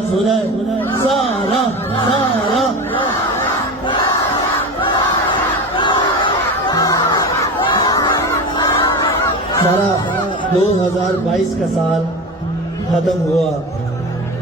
Relax हो जाए। सारा सारा सारा 2022 का साल खत्म हुआ,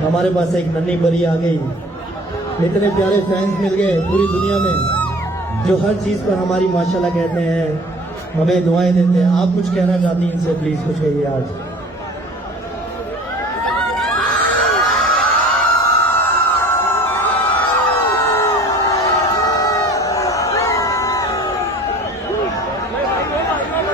हमारे पास एक नन्ही परी आ गई, इतने प्यारे फैंस मिल गए पूरी दुनिया में जो हर चीज पर हमारी माशाल्लाह कहते हैं, हमें दुआएं देते हैं। आप कुछ कहना चाहती हैं इनसे, प्लीज कुछ कहिए आज।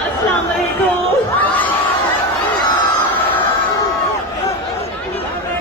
अस्सलाम वालेकुम,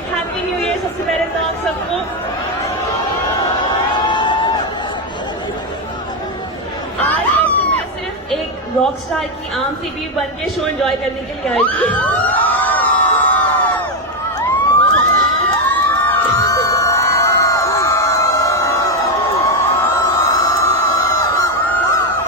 हैप्पी न्यू ईयर सबसे पहले तो आप सबको। आज वैसे मैं सिर्फ एक रॉक स्टार की आम सी भी बन के शो एंजॉय करने के लिए आई थी।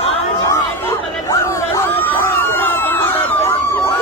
आज मैं भी पलक से पूरा शो आपके साथ वहां बैठकर देखूंगी।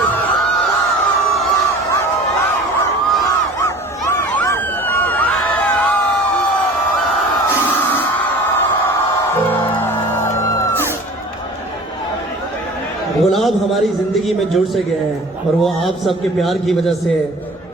गुलाब हमारी जिंदगी में जुड़ से गए हैं और वो आप सबके प्यार की वजह से है।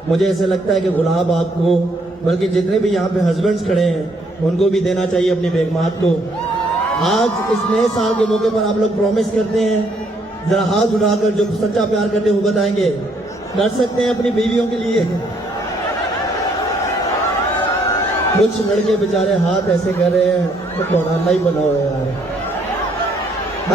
मुझे ऐसे लगता है कि गुलाब आपको, बल्कि जितने भी यहाँ पे हस्बैंड्स खड़े हैं उनको भी देना चाहिए अपनी बेगमात को। आज इस नए साल के मौके पर आप लोग प्रॉमिस करते हैं, जरा हाथ उठाकर जो सच्चा प्यार करते हैं वो बताएंगे, कर सकते हैं अपनी बीवियों के लिए। कुछ लड़के बेचारे हाथ ऐसे कर रहे हैं तो कौन अल्लाह ही बनाओ यार।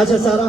अच्छा सारा,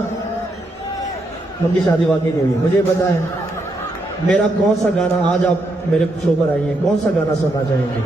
उनकी शादी वाकई नहीं हुई, मुझे पता है। मेरा कौन सा गाना, आज आप मेरे शो पर आई हैं, कौन सा गाना सुनना चाहेंगे?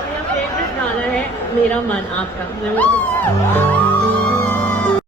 मेरा फेवरेट गाना है मेरा मन आपका।